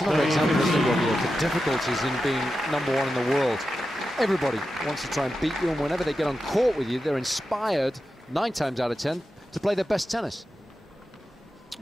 It's another example, isn't it, Robbie, of the difficulties in being #1 in the world. Everybody wants to try and beat you, and whenever they get on court with you, they're inspired, 9 times out of 10, to play their best tennis.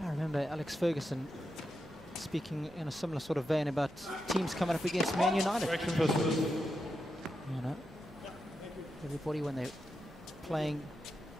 I remember Alex Ferguson speaking in a similar sort of vein about teams coming up against Man United. You know, everybody, when they're playing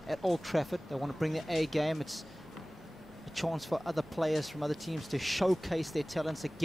at Old Trafford, they want to bring their A game. It's a chance for other players from other teams to showcase their talents again.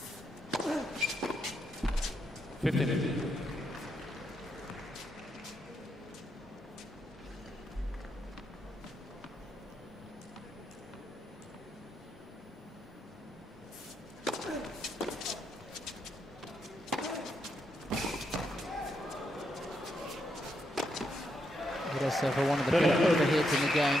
For one of the big overheads in the game.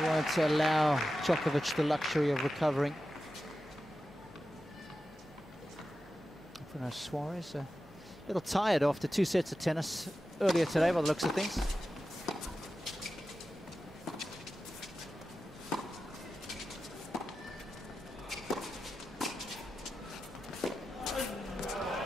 They won't allow Djokovic the luxury of recovering. Suarez a little tired after 2 sets of tennis earlier today by the looks of things.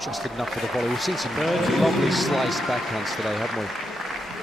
Just enough for the volley. We've seen some lovely sliced backhands today, haven't we?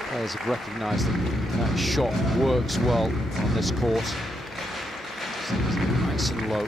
Players have recognised that that shot works well on this course. Nice and low.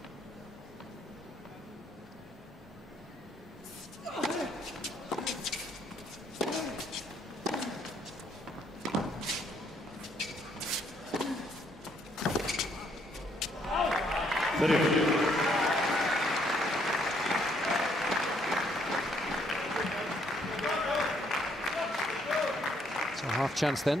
So half chance then,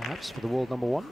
perhaps, for the world #1.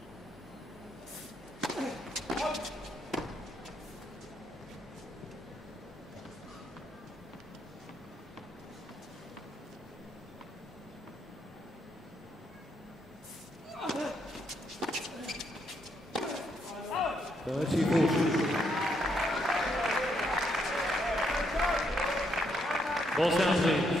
Ball sounds please.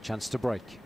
Chance to break.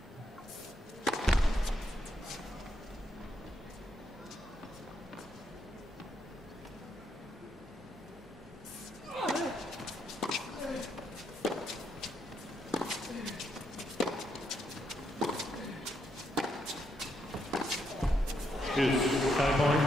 Time point.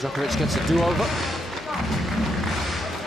Djokovic gets a do-over.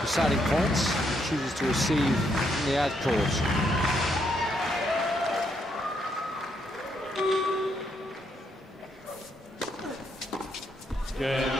Deciding points, chooses to receive in the ad court.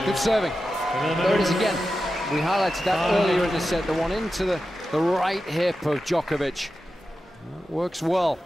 Good serving. There it is again. We highlighted that earlier in the set, the one into the right hip of Djokovic. Works well.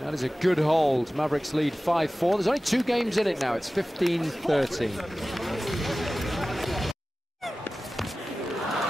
That is a good hold. Mavericks lead 5-4. There's only 2 games in it now. It's 15-13.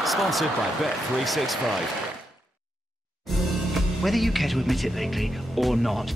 Sponsored by Bet365. Whether you care to admit it lately or not,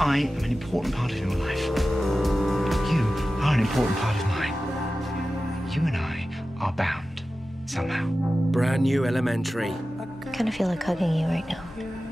I am an important part of your life. You are an important part of mine. You and I are bound. somehow. Brand new Elementary. I kind of feel like hugging you right now.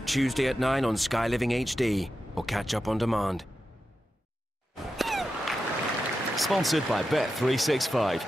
Tuesday at 9 on Sky Living HD or catch up on demand. Sponsored by Bet365.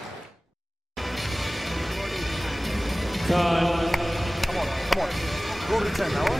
Time. Come on. Go return now. Go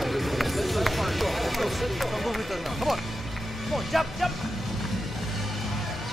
return now. Come on, jump.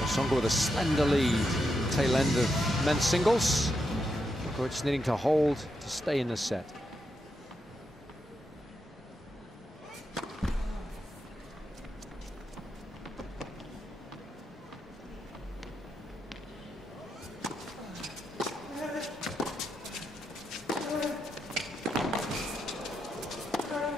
So Songa with a slender lead, tail end of men's singles. Djokovic needing to hold to stay in the set.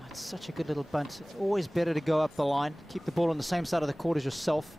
That's such a good little bunt. It's always better to go up the line. Keep the ball on the same side of the court as yourself.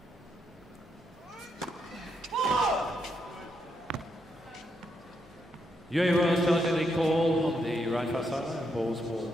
UAE Royals charging the call on the right far side and balls ball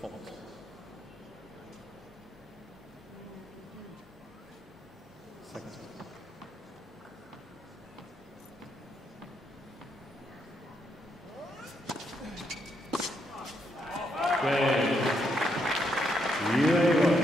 fault. Seconds. UAE Royals.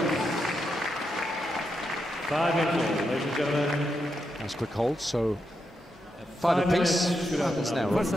5 minutes, ladies and gentlemen. Nice quick hold, so 5 apiece. Happens now, right?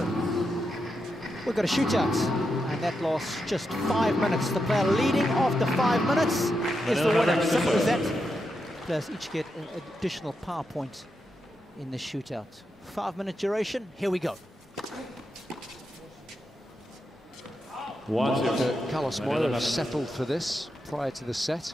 We've got a shootout, and that lasts just 5 minutes. The player leading after 5 minutes is the winner. Simple as that. Players each get an additional power point in the shootout. 5-minute duration. Here we go. Carlos Moya settled for this prior to the set.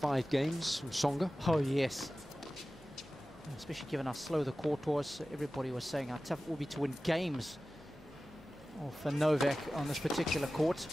5 games from Songa. Oh, yes. Especially given how slow the court was. Everybody was saying how tough it will be to win games for Novak on this particular court.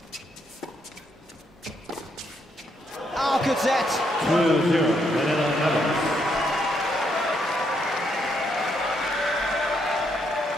How good's that? 2-0, Manila Mavericks.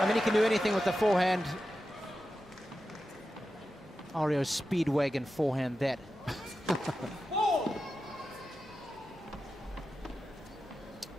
I mean, he can do anything with the forehand. Ario Speedwagon forehand that.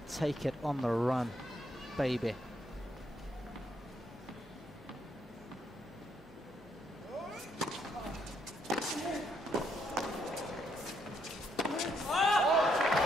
Take it on the run, baby.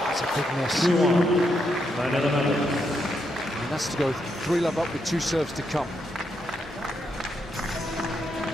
That's a big miss. 2-1, Manila Mavericks. And that's to go 3-love up with 2 serves to come.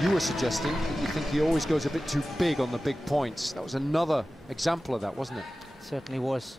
You were suggesting that you think he always goes a bit too big on the big points. That was another example of that, wasn't it? Certainly was.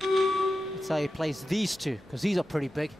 That's how he plays these two, because these are pretty big.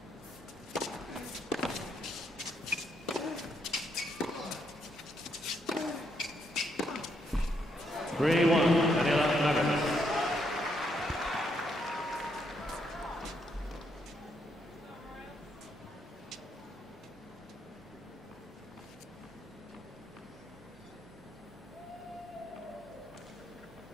Manila Mavericks.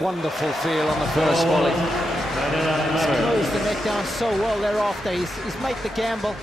Wonderful feel on the first volley. He's closed the net down so well thereafter. He's made the gamble.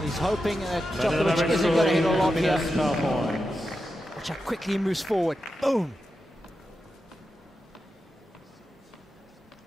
He's hoping that Djokovic isn't going to hit a lob here. Watch how quickly he moves forward. Boom!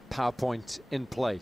Power point in play.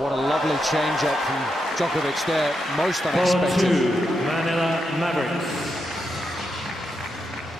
What a lovely change-up from Djokovic there, most unexpected. PART-2, Manila Mavericks.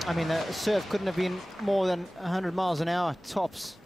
I mean, the serve couldn't have been more than 100 miles an hour, tops.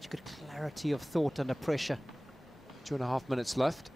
Such good clarity of thought under pressure. 2.5 minutes left.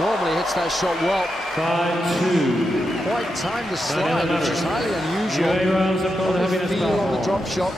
Normally hits that shot well. 5-2. Quite timed the slide, which is highly unusual. UAE rounds of On the happiness feel on the foul. drop shot.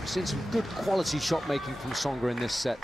We've seen some good quality shot making from Tsonga in this set.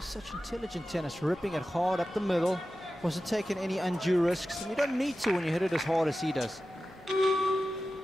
Such intelligent tennis, ripping it hard up the middle. Wasn't taking any undue risks. And you don't need to when you hit it as hard as he does.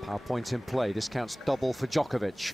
Power point in play. This counts double for Djokovic.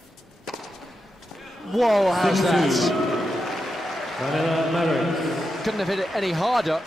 Whoa, how's that? Manila Mavericks. Couldn't have hit it any harder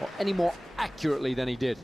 or any more accurately than he did.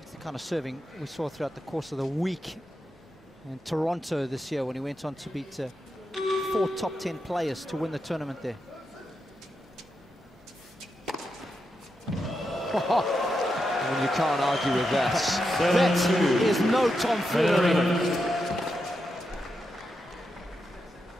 It's the kind of serving we saw throughout the course of the week in Toronto this year when he went on to beat 4 top 10 players to win the tournament there. I mean, you can't argue with that. That is no tomfoolery.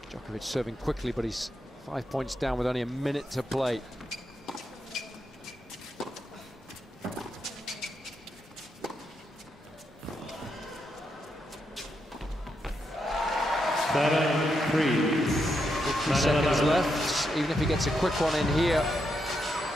Djokovic serving quickly, but he's 5 points down with only a minute to play. Seconds left. Even if he gets a quick one in here,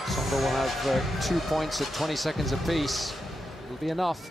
Tsonga will have 2 points at 20 seconds apiece. It'll be enough.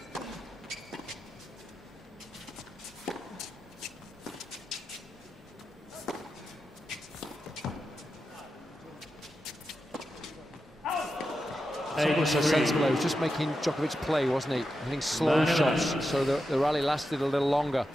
Tsonga was so sensible. He was just making Djokovic play, wasn't he? Hitting slow shots, so the rally lasted a little longer.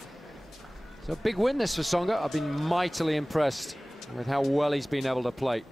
So a big win this for Tsonga. I've been mightily impressed with how well he's been able to play.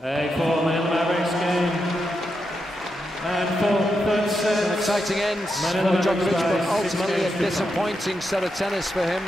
For Manila Mavericks game. And for third set. An exciting end for Manila Djokovic, but Mavericks by ultimately a 6 games. disappointing set of tennis for him.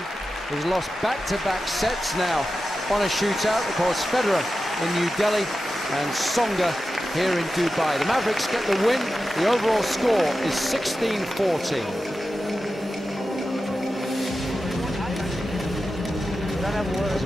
He's lost back-to-back sets now on a shootout. Of course, Federer in New Delhi and Tsonga here in Dubai. The Mavericks get the win. The overall score is 16-14.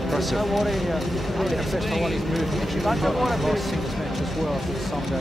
Impressive. No water here. I've been impressed by what he's moved. He actually moved well in the last singles match as well with Tsonga.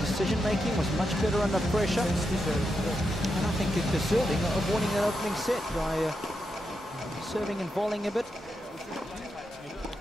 Decision making was much better under pressure. And I think it's deserving of winning that opening set by serving and volleying a bit.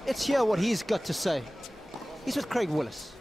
Let's hear what he's got to say. He's with Craig Willis.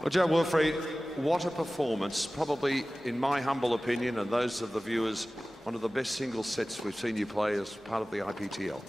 Well, Joe Wilfried, what a performance. Probably, in my humble opinion, and those of the viewers, one of the best single sets we've seen you play as part of the IPTL.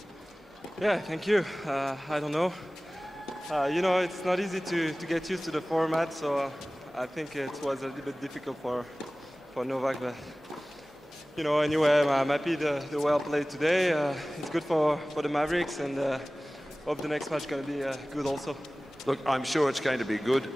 Yeah, thank you. I don't know. You know, it's not easy to get used to the format, so I think it was a little bit difficult for Novak. But, you know, anyway, I'm happy the well played today. It's good for the Mavericks, and hope the next match is going to be good also. Look, I'm sure it's going to be good.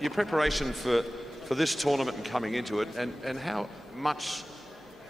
Your preparation for this tournament and coming into it, and how much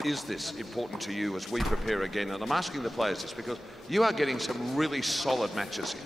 is this important to you as we prepare again? And I'm asking the players this because you are getting some really solid matches here.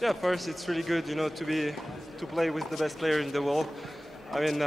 Yeah, first it's really good, you know, to play with the best player in the world. I mean,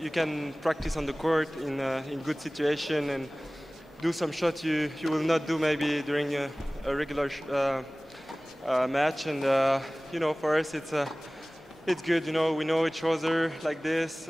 you can practice on the court in good situation and do some shots you will not do maybe during a regular match. And you know, for us it's good. You know, we know each other like this.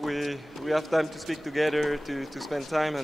We have time to speak together, to spend time,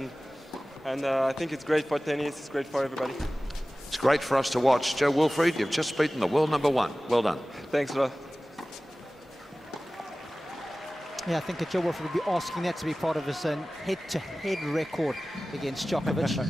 and I think it's great for tennis. It's great for everybody. It's great for us to watch. Joe Wilfried, you've just beaten the world #1. Well done. Thanks a lot. Yeah, I think that Joe Wilfried will be asking that to be part of his head-to-head record against Djokovic. Don't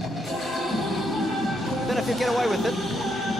know if he'll get away with it,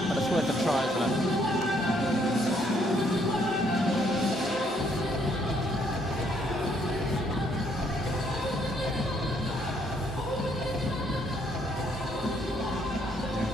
but it's worth a try, isn't it?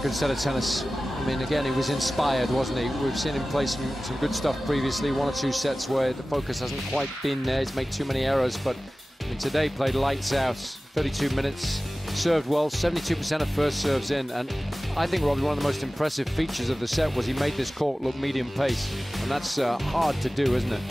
good set of tennis. I mean, again, he was inspired, wasn't he? We've seen him play some good stuff previously, 1 or 2 sets where the focus hasn't quite been there. He's made too many errors, but I mean, today played lights out, 32 minutes, served well, 72% of first serves in, and I think, Robbie, one of the most impressive features of the set was he made this court look medium pace, and that's hard to do, isn't it?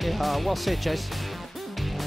Yeah, well said, Jace.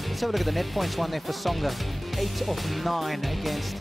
Let's have a look at the net points one there for Tsonga. 8 of 9 against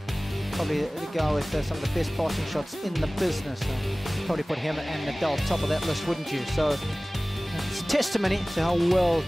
probably the guy with some of the best passing shots in the business. Probably put him and Nadal top of that list, wouldn't you? So it's testimony to how well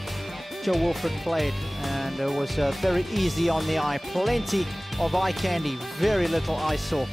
Joe Wilfred played, and it was very easy on the eye. Plenty of eye candy, very little eye sore.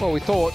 Well, we thought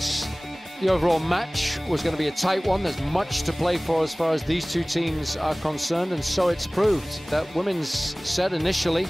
the overall match was going to be a tight one. There's much to play for as far as these two teams are concerned, and so it's proved. That women's set initially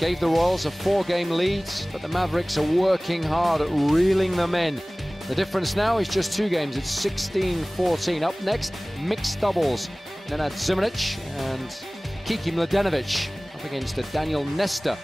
gave the Royals a 4-game lead, but the Mavericks are working hard at reeling them in. The difference now is just 2 games. It's 16-14. Up next, mixed doubles. Nenad Zimonjic and Kiki Mladenovic up against Daniel Nesta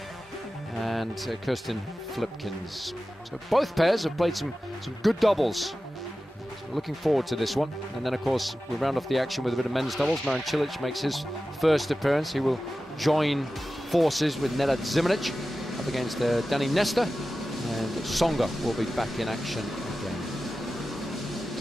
and Kirsten Flipkens. So both pairs have played some good doubles. So we're looking forward to this one. And then, of course, we round off the action with a bit of men's doubles. Marin Cilic makes his first appearance. He will join forces with Nenad Zimonjic up against Danny Nesta. And Tsonga will be back in action again.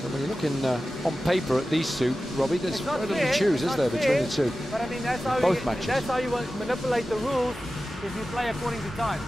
So when you're looking on paper at these two, Robbie, there's very little to choose, is there, between the two? But I mean, that's how both matches. That's how you manipulate the rules, if you play according to time.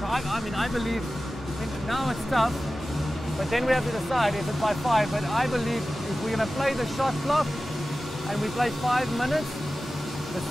So I believe, now it's tough, but then we have to decide if it's by 5. But I believe if we're going to play the shot clock and we play 5 minutes,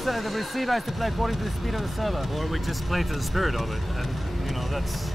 the receiver has to play according to the speed of the server. Or we just play to the spirit of it, and you know that's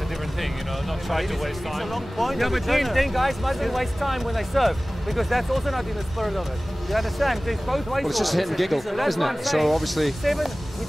a different thing. You know, not try to waste time. It's a long point. Yeah, but then guys mustn't waste time when they serve, because that's also not in the spirit of it. You understand? There's both ways. Well, it's just hit and giggle, isn't it? So obviously,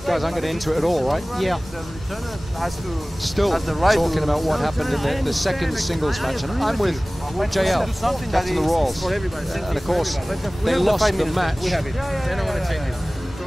guys aren't getting into it at all, right? Yeah. The returner has to still has the right talking about what happened in the second singles match, and I'm with JL, captain of the Royals, and of course they lost the match. We have it. They don't want to change it.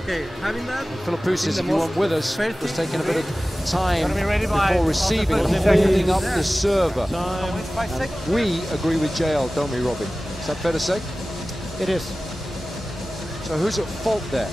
Okay, having that. Philippoussis, if you weren't with us, was taking a bit of time before receiving and holding up the server. And we agree with JL, don't we, Robbie? Is that fair to say? It is. So who's at fault there?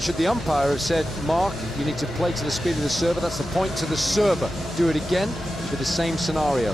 Should the umpire have said, Mark, you need to play to the speed of the server, that's the point to the server. Do it again with the same scenario.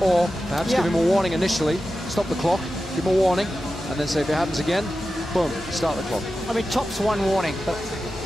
Or perhaps give him a warning initially, stop the clock, give him a warning, and then say if it happens again, boom, start the clock. I mean, top's one warning, but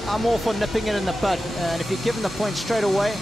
I'm all for nipping it in the bud. And if you give them the point straight away,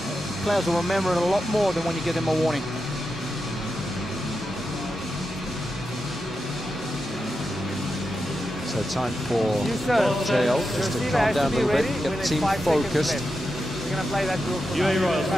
players will remember it a lot more than when you give them a warning. So time for JL just to calm down a little bit, get the team focused. We're going to play that group. UAE Royals.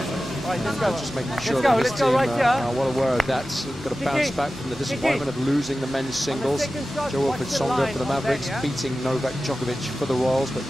Right, let's go. Just making sure that this team right are well aware of that. Got to bounce back from the disappointment of losing the men's singles. Joe Wilfred Tsonga for the Mavericks, beating Novak Djokovic for the Royals, but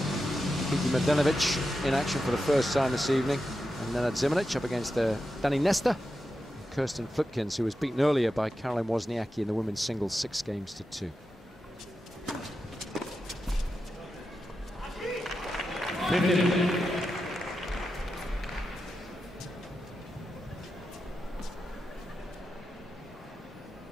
Kiki Mladenovic in action for the first time this evening. And Nenad Zimonjic up against Danny Nesta. Kirsten Flipkens, who was beaten earlier by Caroline Wozniacki in the women's singles 6-2.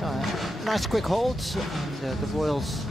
So, nice quick holds, and the Royals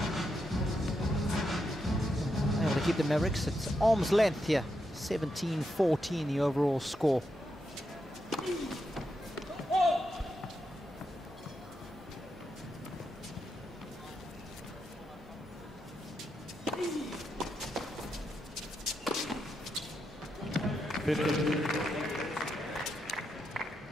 able to keep the Mavericks. It's arm's length here, 17-14 the overall score.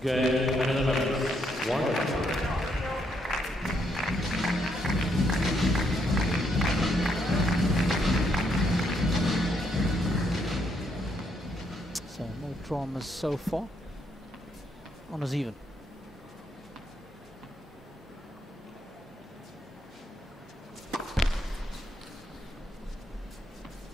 Game, Manila Mavericks, 1. So no dramas so far. On as even.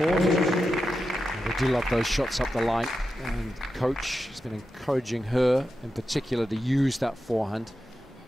We do love those shots up the line, and coach has been encouraging her in particular to use that forehand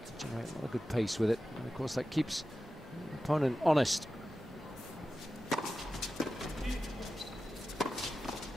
to generate a lot of good pace with it, and of course that keeps the opponent honest.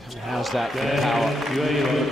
And how's that for power?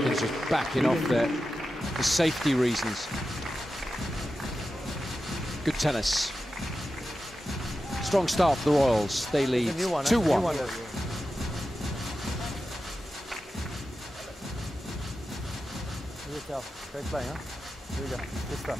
It's just backing off there for safety reasons. Good tennis. Strong start for the Royals. They lead 2-1. Great play, huh? Here we go. Good stuff.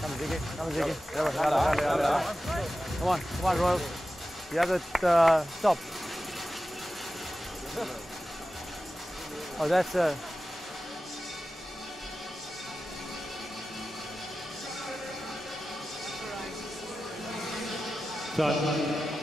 Come on, Ziggy. Come on, Ziggy. Come on, Royals. You have it, stop. Oh, that's Time.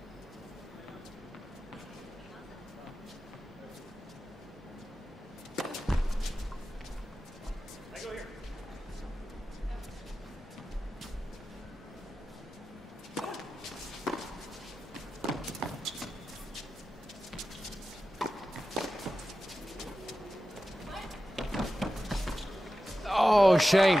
Oh, shame.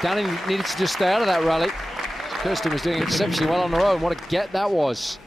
Danny needed to just stay out of that rally. Kirsten was doing exceptionally well on her own. What a get that was.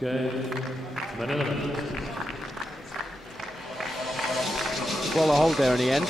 Okay. Manila. Well, a hold there in the end.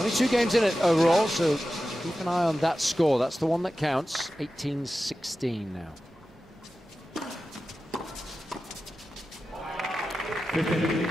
Only 2 games in it overall, so keep an eye on that score. That's the one that counts. 18-16 now. 15.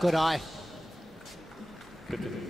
Good eye. 15.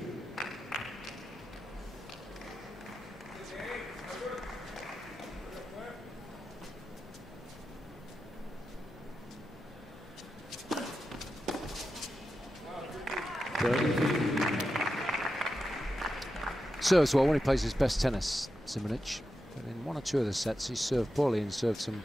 Serves well when he plays his best tennis, Simonic. But in 1 or 2 of the sets, he served poorly and served some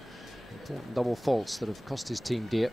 important double faults that have cost his team dear.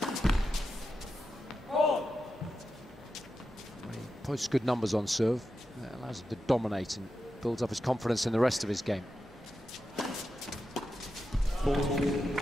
He posts good numbers on serve. That allows him to dominate and builds up his confidence in the rest of his game. 14.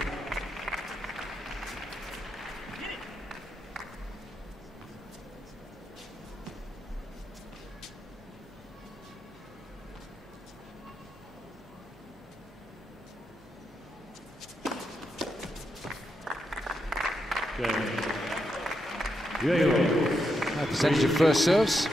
High percentage of first serves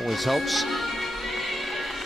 always helps.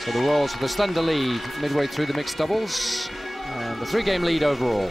So the Royals with a slender lead midway through the mixed doubles, and the 3-game lead overall.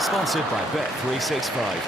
Sponsored by Bet365.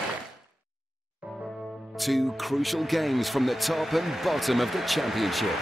2 crucial games from the top and bottom of the championship.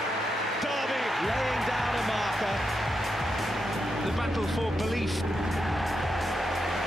Derby laying down a marker. The battle for belief. An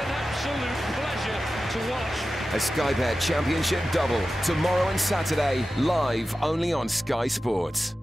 absolute pleasure to watch. A Sky Bet Championship double tomorrow and Saturday, live only on Sky Sports.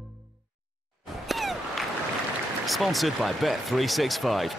Sponsored by Bet365.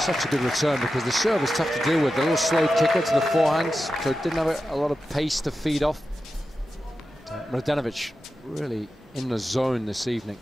Such a good return because the serve is tough to deal with. A little slow kicker to the forehand, so it didn't have a lot of pace to feed off. Mladenovic really in the zone this evening.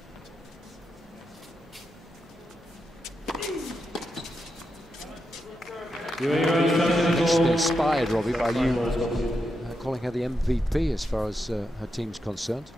Just inspired, Robbie, by you calling her the MVP as far as her team's concerned.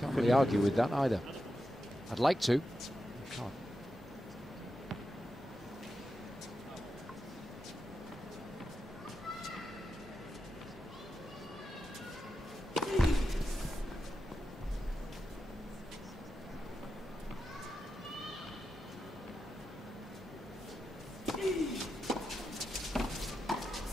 Can't really argue with that either. I'd like to. I can't.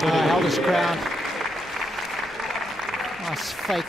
Held his ground. Nice fake.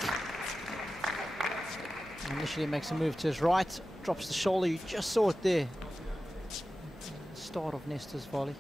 Initially makes a move to his right, drops the shoulder. You just saw it there. Start of Nestor's volley.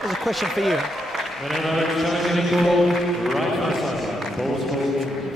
There's a question for you.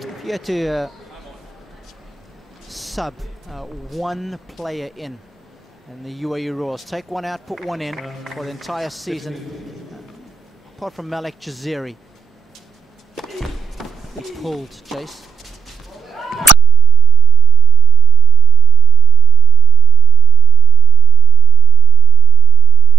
If you had to sub 1 player in the UAE Royals, take one out, put one in for the entire season, apart from Malik Jaziri. He pulled, Jace.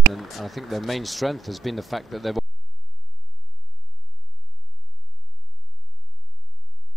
And I think their main strength has been the fact that they've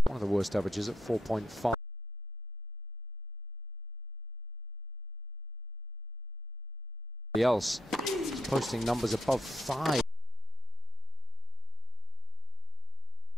one of the worst averages at 4.5. Else is posting numbers above 5.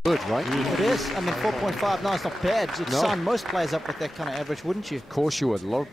Good, right? It is. I mean, 4.5 now is not bad. You'd sign most players up with that kind of average, wouldn't you? Of course you would. A lot of